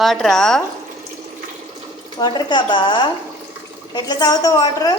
వాటరా? Water Kaaba? ఎట్లా తాగుతావు water?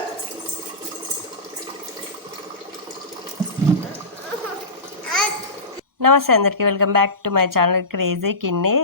నమస్తే అందరికి, welcome back to my channel crazy Kinni.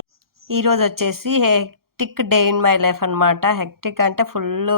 ఈరోజు వచ్చేసి hectic day in my life అనమాట. హెక్టిక్ అంటే ఫుల్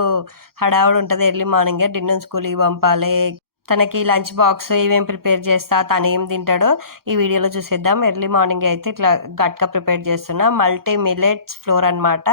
హడావుడు ఉంటుంది. ఎర్లీ మార్నింగే డిన్నర్ స్కూల్కి పంపాలి, తనకి లంచ్ బాక్స్ ఏమేమి ప్రిపేర్ చేస్తా, తను ఏం తింటాడో ఈ వీడియోలో చూసేద్దాం. ఎర్లీ మార్నింగ్ అయితే ఇట్లా గట్కా ప్రిపేర్ చేస్తున్నా. మల్టీ మిలెట్స్ ఫ్లోర్ అనమాట.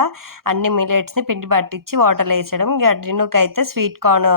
అన్ని మిలెట్స్ని పిండి పట్టించి వాటర్లో వేసడం. ఇక డిన్నర్కి అయితే స్వీట్ కార్న్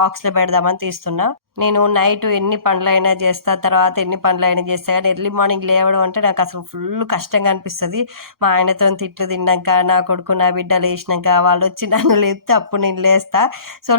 బాక్స్లో పెడదామని తీస్తున్నా. నేను నైట్ ఎన్ని పనులైనా చేస్తా, తర్వాత ఎన్ని పనులైనా చేస్తా, కానీ ఎర్లీ మార్నింగ్ లేవడం అంటే నాకు అసలు ఫుల్ కష్టంగా అనిపిస్తుంది. మా ఆయనతో తిట్లు తిన్నాక, నా కొడుకు నా బిడ్డ లేచినాక, వాళ్ళు వచ్చి నన్ను లేపితే అప్పుడు నేను లేస్తా. సో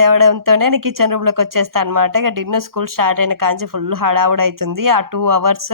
లేవడంతోనే నేను కిచెన్ రూమ్లోకి వచ్చేస్తాను అనమాట. ఇక డిన్నర్ స్కూల్ స్టార్ట్ అయిన కాంచి ఫుల్ హడావుడ్ అవుతుంది. ఆ 2 hours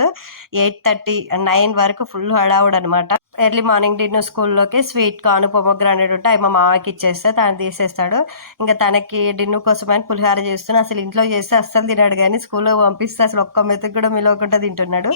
8:30 9 వరకు ఫుల్ హడావుడ్ అనమాట. ఎర్లీ మార్నింగ్ డిన్నర్ స్కూల్లోకి స్వీట్ కార్న్ పొమోగ్రానేట్ ఉంటే అవి మా మామకి ఇచ్చేస్తే తను తీసేస్తాడు. ఇంకా తనకి డిన్నర్ కోసం అని పులిహార చేస్తున్నా. అసలు ఇంట్లో చేస్తే అస్సలు తినాడు, కానీ స్కూల్లో పంపిస్తే అసలు ఒక్క మెతుకు కూడా మిలవకుండా తింటున్నాడు.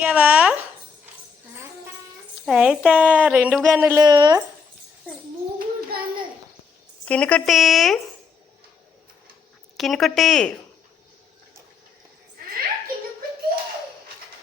అయితే 2 గనులు కినుకుట్టి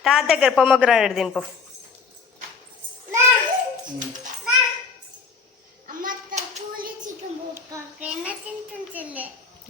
తాత దగ్గర పొమోగ్రానేట్ తినిపో.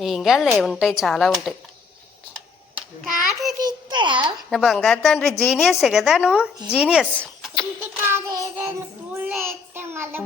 ఏం కాదులే, ఉంటాయి, చాలా ఉంటాయి. నా బంగారు తండ్రి జీనియసే కదా నువ్వు, జీనియస్.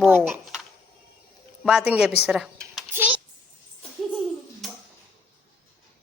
బో బాతింగ్ చేపిస్తారా?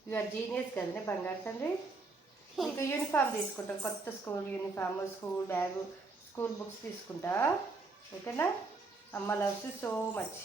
ఇవాళ జీనియస్ కదనే బంగారు తండ్రి. ఇంకా యూనిఫామ్ తీసుకుంటాం, కొత్త school uniform, school bag, school books తీసుకుంటా. ఓకేనా? అమ్మ loves you so much.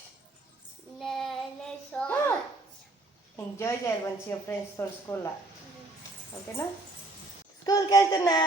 Enjoy చేయాలి మంచిగా ఫ్రెండ్స్తో స్కూల్లో. ఓకేనా? స్కూల్కి వెళ్తున్నా.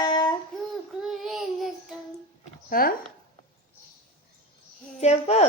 చెప్పు.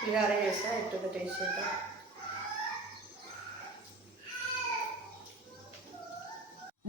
పులిహార చేస్తా, ఎట్టుందో టేస్ట్ చేద్దాం.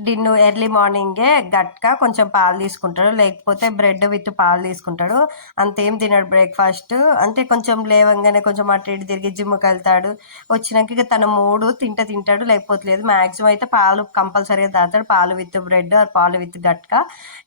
డిన్నర్ ఎర్లీ మార్నింగే గట్క కొంచెం పాలు తీసుకుంటాడు, లేకపోతే బ్రెడ్ విత్ పాలు తీసుకుంటాడు. అంతేం తినాడు బ్రేక్ఫాస్ట్. అంటే కొంచెం లేవంగానే కొంచెం అటు ఇటు తిరిగి జిమ్కి వెళ్తాడు. వచ్చినాక ఇక తన మూడు తింటాడు, లేకపోతే లేదు. మ్యాక్సిమం అయితే పాలు కంపల్సరీగా తాగుతాడు, పాలు విత్ బ్రెడ్ ఆర్ పాలు విత్ గట్క.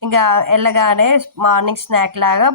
ఇంకా వెళ్ళగానే మార్నింగ్ స్నాక్ లాగా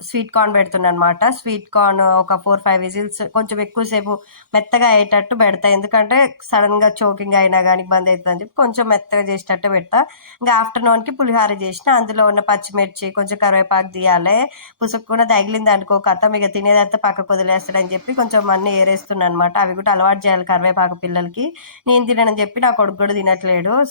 స్వీట్ కార్న్ పెడుతున్నా అనమాట. స్వీట్ కార్న్ ఒక 4-5 విజిల్స్ కొంచెం ఎక్కువసేపు మెత్తగా అయ్యేటట్టు పెడతా. ఎందుకంటే సడన్గా చోకింగ్ అయినా కానీ ఇబ్బంది అవుతుందని చెప్పి కొంచెం మెత్తగా చేసేటట్టు పెడతా. ఇంకా ఆఫ్టర్నూన్కి పులిహార చేసిన, అందులో ఉన్న పచ్చిమిర్చి కొంచెం కరివేపాకు తీయాలి. పుసుక్కున తగిలింది అనుకో కథ, ఇక తినేదంతా పక్కకు వదిలేస్తాడని చెప్పి కొంచెం అన్నీ ఏరేస్తున్నాను అనమాట. అవి కూడా అలవాటు చేయాలి కరివేపాకు పిల్లలకి. నేను తినని చెప్పి నా కొడుకు కూడా తినట్లేడు.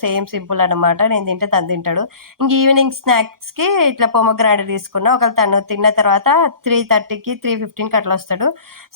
సేమ్ సింపుల్ అనమాట. నేను తింటే తను తింటాడు. ఇంక ఈవినింగ్ స్నాక్స్కి ఇట్లా పొమోగ్రానేట్ తీసుకున్నా. ఒకవేళ తను తిన్న తర్వాత 3:30కి 3:15కి అట్లా వస్తాడు.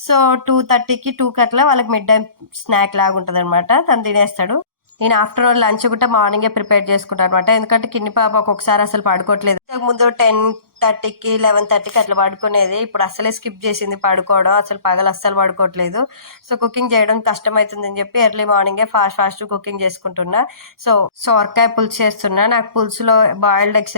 సో 2:30కి 2కి అట్లా వాళ్ళకి మిడ్ టైం స్నాక్ లాగా ఉంటుంది అనమాట. తను తినేస్తాడు. నేను ఆఫ్టర్నూన్ లంచ్ కూడా మార్నింగే ప్రిపేర్ చేసుకుంటాను అనమాట. ఎందుకంటే కిన్ని పాప ఒక్కొక్కసారి అసలు పడుకోవట్లేదు. ముందు 10:30కి 11:30కి అట్లా పడుకునేది. ఇప్పుడు అసలే స్కిప్ చేసింది పడుకోవడం, అసలు పగలు అస్సలు పడుకోవట్లేదు. సో కుకింగ్ చేయడం కష్టమవుతుందని చెప్పి ఎర్లీ మార్నింగే ఫాస్ట్ కుకింగ్ చేసుకుంటున్నా. సో సొరకాయ పులుసు చేస్తున్నా. నాకు పులుసులో బాయిల్డ్ ఎగ్స్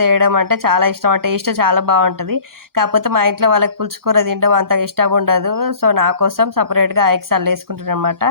వేయడం అంటే చాలా ఇష్టం. టేస్ట్ చాలా బాగుంటుంది. కాకపోతే మా ఇంట్లో వాళ్ళకి పులుసు కూర తినడం అంత ఇష్టం ఉండదు. సో నా కోసం సపరేట్గా ఎగ్స్ అల్లేసుకుంటున్నాను అనమాట.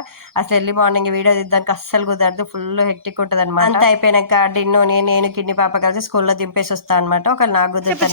అసలు ఎర్లీ మార్నింగ్ వీడియో తీద్దానికి అస్సలు కుదరదు, ఫుల్ హెక్టిక్ ఉంటుంది అనమాట. అంత అయిపోయినాక డిన్నోని నేను కిన్ని పాప కలిసి స్కూల్లో దింపేసి వస్తాను అనమాట. ఒక నాకు కుదిరితే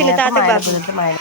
మా ఆయన.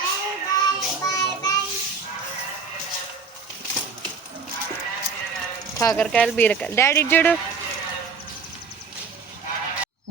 కాకరకాయలు బీరకాయలు డాడీ చూడు.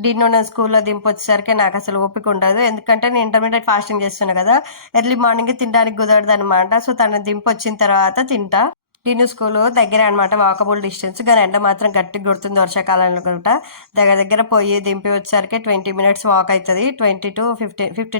డిన్నర్ స్కూల్లో దింపొచ్చేసరికి నాకు అసలు ఓపిక ఉండదు. ఎందుకంటే నేను ఇంటర్మీడియట్ ఫాస్టింగ్ చేస్తున్నా కదా, ఎర్లీ మార్నింగ్ తినడానికి కుదరదు అనమాట. సో తను దింపొచ్చిన తర్వాత తింటా. డిన్నర్ స్కూల్ దగ్గర అనమాట, వాకబుల్ డిస్టెన్స్. కానీ ఎండ మాత్రం గట్టిగా కొడుతుంది వర్షాకాలంలో కూడా. దగ్గర పోయి దింపి వచ్చేసరికి 20 minutes వాక్ అవుతుంది. 15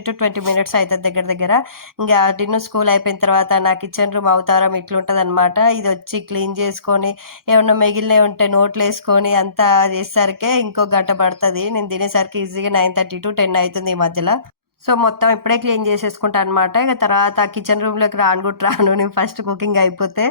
to 20 minutes అవుతుంది దగ్గర. ఇంకా డిన్నర్ స్కూల్ అయిపోయిన తర్వాత నా కిచెన్ రూమ్ అవతారం ఇట్లుంటుంది అనమాట. ఇది వచ్చి క్లీన్ చేసుకొని ఏమన్నా మిగిలినవి ఉంటే నోట్లు వేసుకొని అంతా చేసేసరికి ఇంకో గంట పడుతుంది. నేను తినేసరికి ఈజీగా 9:30 to 10 అవుతుంది ఈ మధ్యలో. సో మొత్తం ఇప్పుడే క్లీన్ చేసేసుకుంటా అనమాట. ఇక తర్వాత కిచెన్ రూమ్లోకి రాను నేను ఫస్ట్ కుకింగ్ అయిపోతే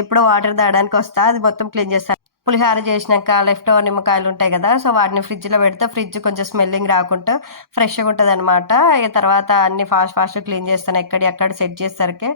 ఎప్పుడో వాటర్ తాగడానికి వస్తా, అది మొత్తం క్లీన్ చేస్తాను. పులిహోర చేసినాక లెఫ్ట్ ఓవర్ నిమ్మకాయలు ఉంటాయి కదా, సో వాటిని ఫ్రిడ్జ్లో పెడితే ఫ్రిడ్జ్ కొంచెం స్మెల్లింగ్ రాకుండా ఫ్రెష్గా ఉంటుంది అనమాట. ఇక తర్వాత అన్ని ఫాస్ట్ క్లీన్ చేస్తాను, ఎక్కడ సెట్ చేసేసరికి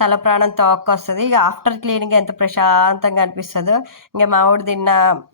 తల ప్రాణం తోక్కొస్తుంది. ఇక ఆఫ్టర్ క్లీనింగ్ ఎంత ప్రశాంతంగా అనిపిస్తుందో. ఇంకా మామిడి తిన్న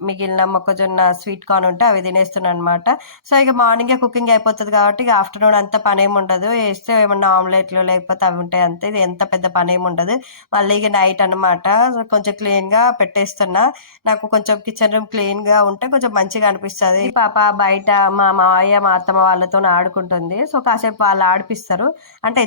మిగిలిన మొక్కజొన్న స్వీట్ కార్న్ ఉంటే అవి తినేస్తున్నాను అనమాట. సో ఇక మార్నింగే కుకింగ్ అయిపోతుంది కాబట్టి ఇక ఆఫ్టర్నూన్ అంత పని ఏమి ఉండదు. వేస్తే ఏమన్నా ఆమ్లెట్లు లేకపోతే అవి ఉంటాయి అంతే, ఇది ఎంత పెద్ద పని ఏమి ఉండదు. మళ్ళీ ఇక నైట్ అనమాట, సో కొంచెం క్లీన్గా పెట్టేస్తున్నా. నాకు కొంచెం కిచెన్ రూమ్ క్లీన్గా ఉంటే కొంచెం మంచిగా అనిపిస్తుంది. పాప బయట మా మావయ్య మా అత్తమ్మ వాళ్ళతో ఆడుకుంటుంది. సో కాసేపు వాళ్ళు ఆడిపిస్తారు, అంటే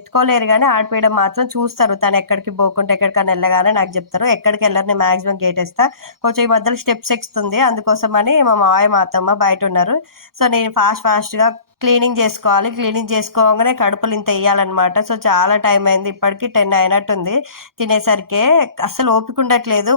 ఎత్తుకోలేరు కానీ ఆడిపోయడం మాత్రం చూస్తారు. తను ఎక్కడికి పోకుంటే ఎక్కడికైనా వెళ్ళగానే నాకు చెప్తారు. ఎక్కడికి వెళ్ళరు, నేను మాక్సిమం గేట్ వేస్తా. కొంచెం ఈ మధ్యలో స్టెప్స్ ఎక్కుతుంది, అందుకోసమని మా మావయ్య మా అత్తమ్మ బయట ఉన్నారు. సో నేను ఫాస్ట్గా క్లీనింగ్ చేసుకోవాలి. క్లీనింగ్ చేసుకోగానే కడుపులు ఇంత వేయాలన్నమాట. సో చాలా టైం అయింది, ఇప్పటికి 10 అయినట్టుంది. తినేసరికి అస్సలు ఓపిక ఉండట్లేదు.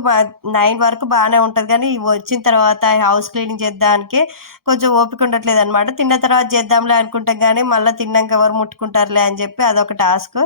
9 వరకు బాగానే ఉంటుంది కానీ వచ్చిన తర్వాత హౌస్ క్లీనింగ్ చేద్దానికి కొంచెం ఓపిక ఉండట్లేదు అనమాట. తిన్న తర్వాత చేద్దాంలే అనుకుంటాం కానీ మళ్ళీ తిన్నాక ఎవరు ముట్టుకుంటారులే అని చెప్పి అదొక టాస్క్.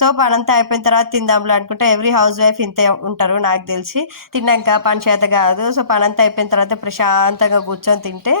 సో పనంతా అయిపోయిన తర్వాత తిందాంలే అనుకుంటే ఎవ్రీ హౌస్ వైఫ్ ఇంతే ఉంటారు నాకు తెలిసి. తిన్నాక పని చేత కాదు. సో పనంతా అయిపోయిన తర్వాత ప్రశాంతంగా కూర్చొని తింటే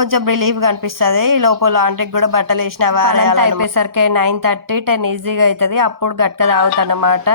కొంచెం రిలీఫ్గా అనిపిస్తుంది. ఈ లోపల లాండ్రీకి కూడా బట్టలు వేసిన వారేయాలి. అయిపోయేసరికి 9:30, 10 ఈజీగా అవుతుంది. అప్పుడు గట్క తాగుతాను అన్నమాట.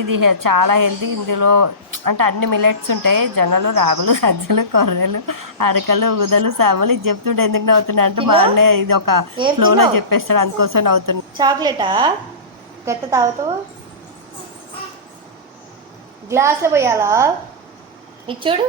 ఇది చాలా హెల్తీ. ఇందులో అంటే అన్ని మిల్లెట్స్ ఉంటాయి, జొన్నలు, రాగులు, సజ్జలు, కొర్రలు, అరకలు, ఉదలు, సామలు. ఇది చెప్తుంటే ఎందుకు నవ్వుతున్నా అంటే బాగానే ఇది ఒక ఫ్లోలో చెప్పేస్తాడు, అందుకోసం నవ్వుతున్నా. చాక్లెటా గట్ట తాగుతూ గ్లాస్లో పోయాలా ఇచ్చుడు.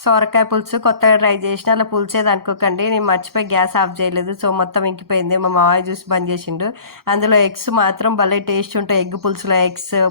సొరకాయ పులుసు కొత్తగా ట్రై చేసిన, అలా పులిచేది అనుకోకండి, నేను మర్చిపోయి గ్యాస్ ఆఫ్ చేయలేదు. సో మొత్తం ఇంకిపోయింది. మా మామయ్య చూసి బంద్ చేసిండు. అందులో ఎగ్స్ మాత్రం భలే టేస్ట్ ఉంటాయి. ఎగ్ పులుసులో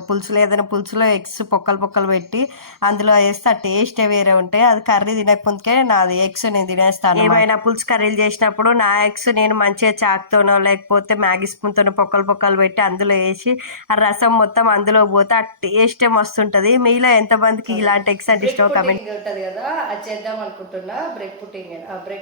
పులుసులో ఏదైనా పులుసులో ఎగ్స్ పొక్కలు పెట్టి అందులో వేస్తే ఆ టేస్టే వేరే ఉంటాయి. అది కర్రీ తినకముందుకే నాది ఎగ్స్ నేను తినేస్తాను. ఏమైనా పులుసు కర్రీలు చేసినప్పుడు నా ఎగ్స్ నేను మంచిగా చాక్తోనో లేకపోతే మ్యాగీ స్పూన్తోనో పొక్కలు పెట్టి అందులో వేసి ఆ రసం మొత్తం అందులో పోతే ఆ టేస్టే మస్తు ఉంటుంది. మీలో ఎంతమందికి ఇలాంటి ఎగ్స్ అంటే ఇష్టం కమెంట్ ఉంటుంది కదా, అది చేద్దాం అనుకుంటున్నా. బ్రెడ్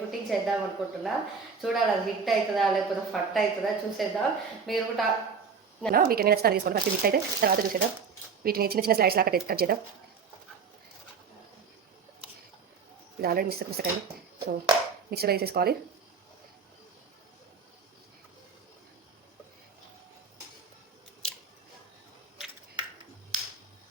పుట్టింగ్ చేద్దాం అనుకుంటున్నా. చూడాలి అది హిట్ అవుతుందా లేకపోతే ఫట్ అవుతుందా చూసేద్దాం. మీరు కూడా వీటిని నచ్చినా తీసుకోండి. ఫస్ట్ హిట్ అయితే తర్వాత చూసేద్దాం. వీటిని చిన్న స్లైడ్స్ లాగా కట్ చేద్దాం. ఇది ఆల్రెడీ మిక్సర్ అయింది, సో మిక్సర్ వేసేసుకోవాలి.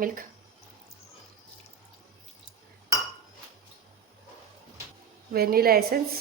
Milk, vanilla essence,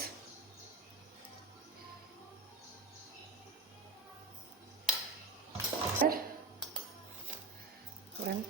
1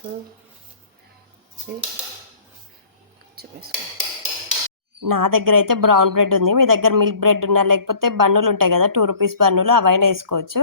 2 3 చెప్పేసుకో. నా దగ్గర అయితే బ్రౌన్ బ్రెడ్ ఉంది. మీ దగ్గర మిల్క్ బ్రెడ్ ఉన్నా లేకపోతే బన్నులు ఉంటాయి కదా, 2 రూపీస్ బన్నులు, అవైనా వేసుకోవచ్చు.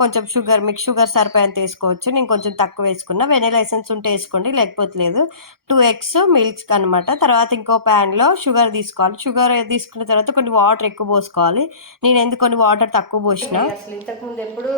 కొంచెం మీకు షుగర్ సరిపోయేంత వేసుకోవచ్చు. నేను కొంచెం తక్కువ వేసుకున్నా. వెనీలా ఎసెన్స్ ఉంటే వేసుకోండి, లేకపోతే లేదు. 2 ఎగ్స్ మిల్క్ అనమాట. తర్వాత ఇంకో ప్యాన్లో షుగర్ తీసుకోవాలి. షుగర్ తీసుకున్న తర్వాత కొన్ని వాటర్ ఎక్కువ పోసుకోవాలి. నేను ఎందుకు కొన్ని వాటర్ తక్కువ పోసిన. అసలు ఇంతకుముందు ఎప్పుడు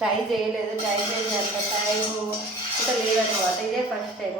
ట్రై చేయలేదు. ట్రై చేసేంత టైం ఇంకా లేదన్నమాట. ఇదే ఫస్ట్ టైం.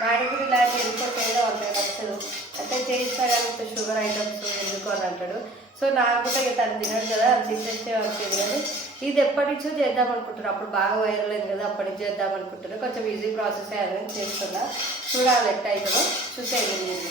మా ఆయన కూడా ఇలాంటి వెళ్ళిపోతే ఉంటాయి నచ్చదు, అంటే చేస్తా కానీ షుగర్ ఐటమ్స్ ఎందుకు అని అంటాడు. సో నాకు కూడా ఇక తను తినడు కదా, అంత ఇంట్రెస్టే వచ్చింది. కానీ ఇది ఎప్పటి నుంచో చేద్దాం అనుకుంటున్నాను. అప్పుడు బాగా వైరల్ అయింది కదా, అప్పటి నుంచి చేద్దాం అనుకుంటున్నాను. కొంచెం ఈజీ ప్రాసెస్ అని చేస్తున్నా. చూడాలి ఎట్ అవుతుందో చూసేది.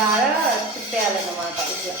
బాగా తిప్పేయాలన్నమాట. ఇట్లా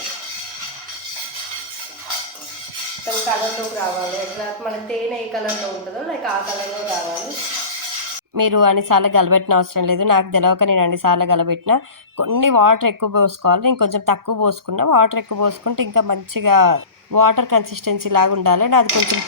కలర్లోకి రావాలి. ఎట్లా మన తేనె ఏ కలర్లో ఉంటుందో లైక్ ఆ కలర్లో రావాలి. మీరు అన్నిసార్లు గలబెట్టిన అవసరం లేదు, నాకు తెలియక నేను అన్నిసార్లు గలబెట్టిన. కొన్ని వాటర్ ఎక్కువ పోసుకోవాలి, నేను కొంచెం తక్కువ పోసుకున్నా. వాటర్ ఎక్కువ పోసుకుంటే ఇంకా మంచిగా వాటర్ కన్సిస్టెన్సీ లాగా ఉండాలి. నాది కొంచెం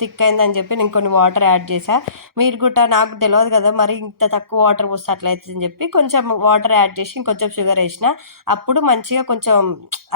థిక్ అయింది అని చెప్పి నేను కొన్ని వాటర్ యాడ్ చేసా. మీరు కూడా నాకు తెలియదు కదా మరి ఇంత తక్కువ వాటర్ పోస్తే అట్లయితుంది అని చెప్పి కొంచెం వాటర్ యాడ్ చేసి ఇంకొంచెం షుగర్ వేసిన. అప్పుడు మంచిగా కొంచెం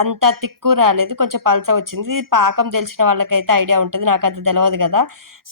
అంత తిక్కు రాలేదు, కొంచెం పల్చ వచ్చింది. ఇది పాకం తెలిసిన వాళ్ళకైతే ఐడియా ఉంటుంది, నాకు అంత తెలియదు కదా.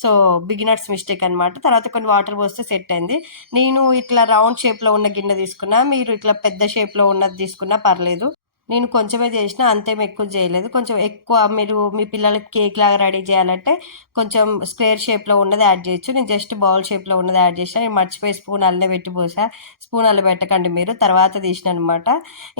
సో బిగినర్స్ మిస్టేక్ అనమాట. తర్వాత కొన్ని వాటర్ పోస్తే సెట్ అయింది. నేను ఇట్లా రౌండ్ షేప్లో ఉన్న గిన్నె తీసుకున్నా, మీరు ఇట్లా పెద్ద షేప్లో ఉన్నది తీసుకున్నా పర్లేదు. నేను కొంచెమే చేసిన, అంతేం ఎక్కువ చేయలేదు. కొంచెం ఎక్కువ మీరు మీ పిల్లలకి కేక్ లాగా రెడీ చేయాలంటే కొంచెం స్క్వేర్ షేప్లో ఉన్నది యాడ్ చేయొచ్చు. నేను జస్ట్ బౌల్ షేప్లో ఉన్నది యాడ్ చేసిన. నేను మర్చిపోయి స్పూన్ అల్లే పెట్టి పోసా. స్పూన్ అల్ల పెట్టకండి మీరు, తర్వాత తీసిన అనమాట.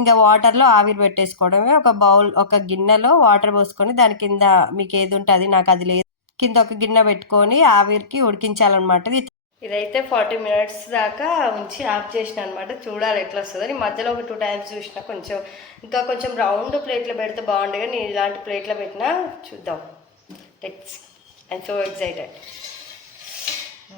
ఇంకా వాటర్లో ఆవిరి పెట్టేసుకోవడమే. ఒక బౌల్, ఒక గిన్నెలో వాటర్ పోసుకొని దాని కింద మీకు ఏది ఉంటుంది, నాకు అది లేదు, కింద ఒక గిన్నె పెట్టుకొని ఆవిరికి ఉడికించాలన్నమాట. ఇదైతే 40 మినిట్స్ దాకా ఉంచి ఆఫ్ చేసిన అనమాట. చూడాలి ఎట్లా వస్తుందో. నేను మధ్యలో ఒక 2 టైమ్స్ చూసిన. ఇంకా కొంచెం రౌండ్ ప్లేట్లో పెడితే బాగుండే, కానీ నేను ఇలాంటి ప్లేట్లో పెట్టినా. చూద్దాం. Let's, I'm so excited.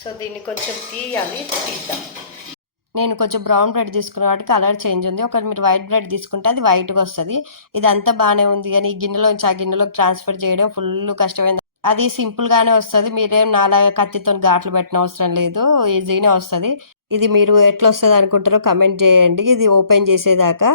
So దీన్ని కొంచెం తీయాలి, తీద్దాం. నేను కొంచెం బ్రౌన్ బ్రెడ్ తీసుకున్న కాబట్టి కలర్ చేంజ్ ఉంది. ఒకవేళ మీరు వైట్ బ్రెడ్ తీసుకుంటే అది వైట్గా వస్తుంది. ఇదంతా బాగానే ఉంది, కానీ ఈ గిన్నెలోంచి ఆ గిన్నెలోకి ట్రాన్స్ఫర్ చేయడం ఫుల్ కష్టమైంది. అది సింపుల్గానే వస్తుంది. మీరేం నాలాగా కత్తితో ఘాట్లు పెట్టిన అవసరం లేదు, ఈజీనే వస్తుంది. ఇది మీరు ఎట్లా వస్తుంది అనుకుంటారో కమెంట్ చేయండి, ఇది ఓపెన్ చేసేదాకా.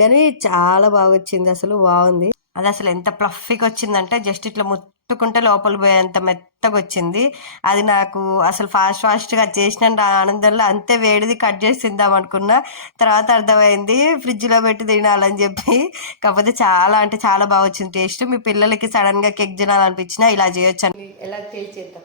కానీ చాలా బాగా వచ్చింది, అసలు బాగుంది. అది అసలు ఎంత ప్లఫీగా వచ్చిందంటే జస్ట్ ఇట్లా ముట్టుకుంటే లోపల పోయేంత మెత్తగా వచ్చింది. అది నాకు అసలు ఫాస్ట్గా చేసిన ఆనందంలో అంతే వేడిది కట్ చేసి తిందాం అనుకున్నా. తర్వాత అర్థమైంది ఫ్రిడ్జ్లో పెట్టి తినాలని చెప్పి. కాకపోతే చాలా అంటే చాలా బాగా వచ్చింది టేస్ట్. మీ పిల్లలకి సడన్గా కేక్ తినాలనిపించినా ఇలా చేయొచ్చు అని. ఎలా టేస్ట్ చేద్దాం.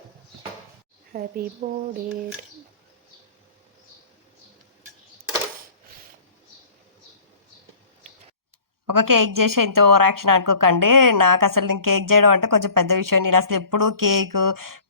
Happy birthday. ఒక కేక్ చేసి ఎంతో ఓవర్ యాక్షన్ అనుకోకండి. నాకు అసలు నేను కేక్ చేయడం అంటే కొంచెం పెద్ద విషయం. నేను అసలు ఎప్పుడూ కేక్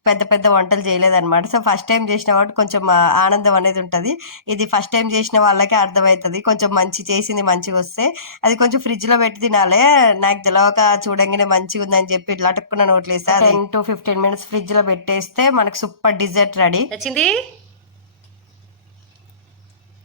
పెద్ద పెద్ద వంటలు చేయలేదన్నమాట. సో ఫస్ట్ టైం చేసిన కాబట్టి కొంచెం ఆనందం అనేది ఉంటుంది. ఇది ఫస్ట్ టైం చేసిన వాళ్ళకే అర్థమవుతుంది. కొంచెం మంచి చేసింది మంచిగా వస్తే అది కొంచెం ఫ్రిడ్జ్లో పెట్టి తినాలి. నాకు తెలియక చూడంగానే మంచిగా ఉందని చెప్పి ఇట్లా అటుక్కున్న నోట్లు వేస్తే 10 to 15 మినిట్స్ ఫ్రిడ్జ్లో పెట్టేస్తే మనకు సూపర్ డిజర్ట్ రెడీ. వచ్చింది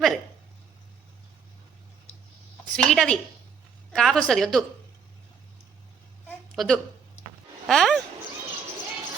మరి స్వీట్, అది కాపు వస్తుంది. వద్దు వద్దు.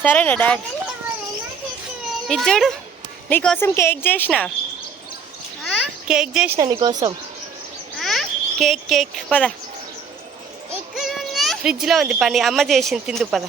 సరేనా డాడ్, ఇది చూడు నీకోసం కేక్ చేసిన నీకోసం కేక్ పద. ఫ్రిడ్జ్లో ఉంది, పని అమ్మ చేసింది, తిందు పద.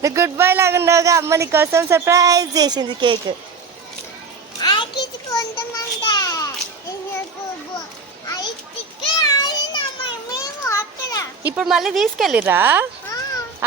నువ్వు గుడ్ బాయ్ లాగా ఉన్నావుగా, అమ్మ నీకోసం సర్ప్రైజ్ చేసింది కేక్. ఇప్పుడు మళ్ళీ తీసుకెళ్ళిర్రా?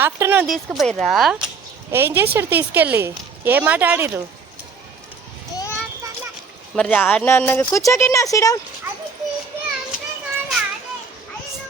ఆఫ్టర్నూన్ తీసుకుపోయిర్రా? ఏం చేసాడు తీసుకెళ్ళి? ఏ మాట ఆడిర్రు మరి? ఆడినా కూర్చో, కింద సిట్ డౌన్,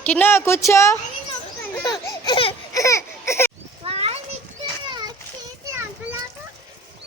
కింద కూర్చో.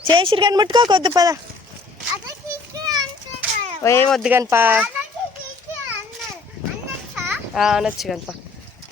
చేసిరు కానీ ముట్టుకోకొద్దు పద. ఏం వద్దు కానీ పా, అనొచ్చు కానీ పా,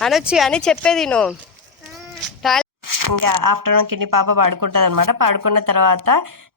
అనొచ్చు అని చెప్పేది నువ్వు. ఇంకా ఆఫ్టర్నూన్ కింది పాప పడుకుంటుంది అనమాట. పడుకున్న తర్వాత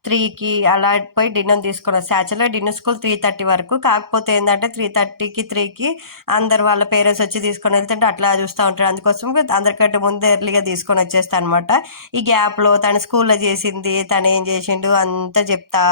3కి అలా పోయి డిన్నర్ తీసుకున్నాం. యాక్చువల్గా డిన్నర్ స్కూల్ 3:30 వరకు. కాకపోతే ఏంటంటే 3:30కి 3కి అందరు వాళ్ళ పేరెంట్స్ వచ్చి తీసుకొని వెళ్తుంటే అట్లా చూస్తూ ఉంటారు. అందుకోసం అందరికంటే ముందే ఎర్లీగా తీసుకొని వచ్చేస్తా అనమాట. ఈ గ్యాప్లో తను స్కూల్లో చేసింది, తను ఏం చేసిండు అంతా చెప్తా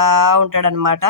ఉంటాడు అనమాట.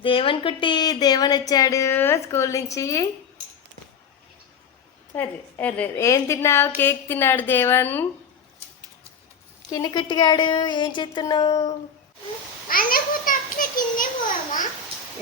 దేవన్ కుట్టి, దేవన్ వచ్చాడు స్కూల్ నుంచి. అరే అరే, ఏం తిన్నావు? కేక్ తిన్నాడు దేవన్. కిన్ని కుట్టిగాడు, ఏం చేస్తున్నావు?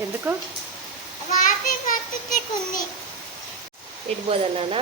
ఎందుకు ఇటు పోదన్నానా?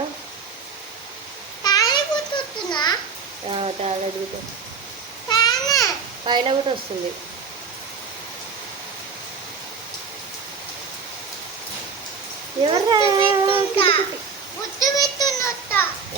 టాయిలెట్ పైన కూడా వస్తుంది.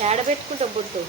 ఏడ పెట్టుకుంటావు బొట్టు?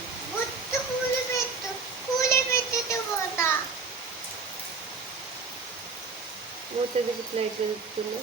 ప్లేట్ తిరుగుతున్నా.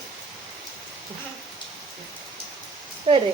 అరే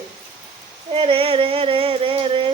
అరే అరే అరే అరే అరే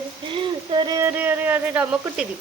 అరే అరే అరే అరే అమ్మ కుట్టిది.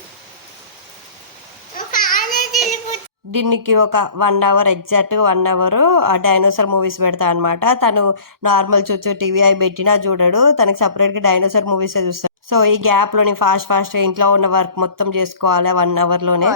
దీనికి ఒక 1 అవర్, ఎగ్జాక్ట్ 1 అవర్ ఆ డైనోసార్ మూవీస్ పెడతా అనమాట. తను నార్మల్ చూచు టీవీ అయి పెట్టినా చూడడు, తనకి సపరేట్గా డైనోసార్ మూవీసే చూస్తాడు. సో ఈ గ్యాప్లోని ఫాస్ట్ ఇంట్లో ఉన్న వర్క్ మొత్తం చేసుకోవాలి 1 అవర్లోనే.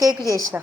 కేక్ చేసిన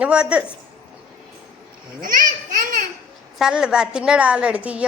నువ్వు వద్దు, చల్ల తిన్నాడు ఆల్రెడీ. తీయ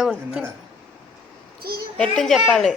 ఎట్టుంది చెప్పాలి.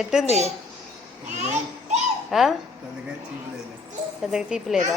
ఎట్టుంది? పెద్దగా తీపి లేదా?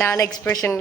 నాన్న ఎక్స్ప్రెషన్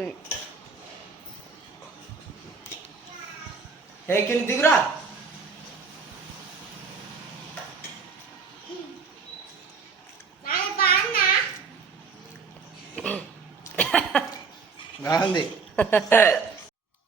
దిగురా.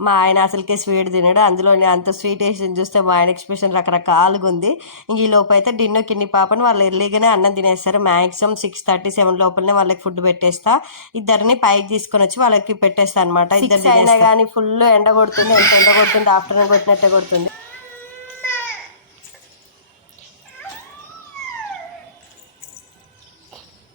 మా ఆయన అసలుకే స్వీట్ తినడు, అందులోనే అంత స్వీట్ వేసి చూస్తే మా ఆయన ఎక్స్ప్రెషన్ రకరకాలుగా ఉంది. ఇంక ఈ లోపు అయితే డిన్నర్ కిన్ని పాపని వాళ్ళు ఎర్లీగానే అన్నం తినేస్తారు. మ్యాక్సిమం 6:37 లోపలనే వాళ్ళకి ఫుడ్ పెట్టేస్తా. ఇద్దరిని పైకి తీసుకొని వచ్చి వాళ్ళకి పెట్టేస్తా అనమాట. ఇద్దరు అయినా కానీ ఫుల్ ఎండ కొడుతుంది. ఎంత ఎండ కొడుతుంది, ఆఫ్టర్నూన్ కొట్టినట్టే కొడుతుంది.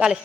Vale.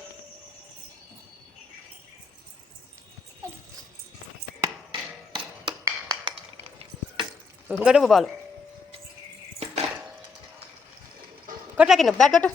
Go to ball. Go track in. Back go to.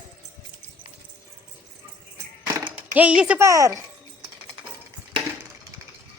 Yay, super.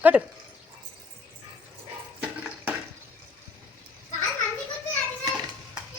Go to.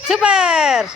Super.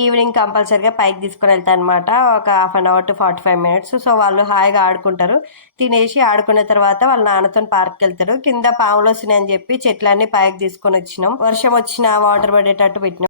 Evening కంపల్సరీగా పైకి తీసుకొని వెళ్తాను అనమాట. ఒక 1/2 అవర్ to 45 minutes. సో వాళ్ళు హాయిగా ఆడుకుంటారు. తినేసి ఆడుకున్న తర్వాత వాళ్ళ నాన్నతో పార్క్కి వెళ్తారు. కింద పాములు వస్తున్నాయి అని చెప్పి చెట్లన్నీ పైకి తీసుకొని వచ్చినాం. వర్షం వచ్చిన వాటర్ పడేటట్టు పెట్టినాం.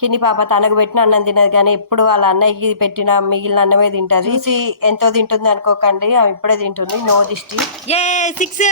కిన్ని పాప తనకు పెట్టిన అన్నం తినదు, కానీ ఎప్పుడు వాళ్ళ అన్నయ్యకి పెట్టిన మిగిలిన అన్నమే తింటది. చూసి ఎంతో తింటుంది అనుకోకండి, ఆమె ఇప్పుడే తింటుంది. నో దిష్టి. ఏ 6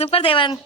సూపర్ దేవన్.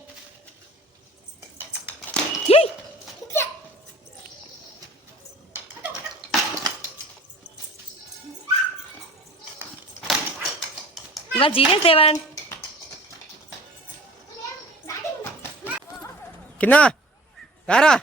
ఇవాళ జీనియస్ దేవన్. కింద రారా.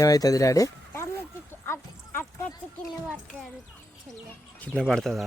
ఏమైతుంది డాడీ? కింద పడుతుందా?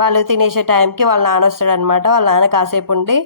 వాళ్ళు తినేసే టైంకి వాళ్ళ నాన్న వస్తాడు అనమాట. వాళ్ళ నాన్న కాసేపు ఉండి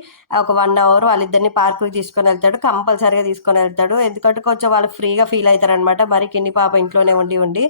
ఒక 1 అవర్ వాళ్ళిద్దరిని పార్కుకి తీసుకొని వెళ్తాడు. కంపల్సరీగా తీసుకొని వెళ్తాడు, ఎందుకంటే కొంచెం వాళ్ళు ఫ్రీగా ఫీల్ అవుతారు అనమాట. మరి కిన్ని పాప ఇంట్లోనే ఉండి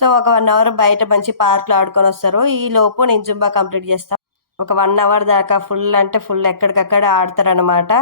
సో ఒక 1 అవర్ బయట మంచి పార్క్లో ఆడుకొని వస్తారు. ఈ లోపు నేను జుంబా కంప్లీట్ చేస్తాను. ఒక 1 అవర్ దాకా ఫుల్ అంటే ఫుల్ ఎక్కడికక్కడ ఆడతారనమాట.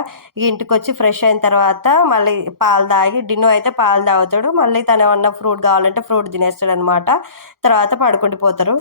ఇంటికి వచ్చి ఫ్రెష్ అయిన తర్వాత మళ్ళీ పాలు తాగి, డిన్నో అయితే పాలు తాగుతాడు. మళ్ళీ తను ఏమన్నా ఫ్రూట్ కావాలంటే ఫ్రూట్ తినేస్తాడు అనమాట. తర్వాత పడుకుండిపోతారు.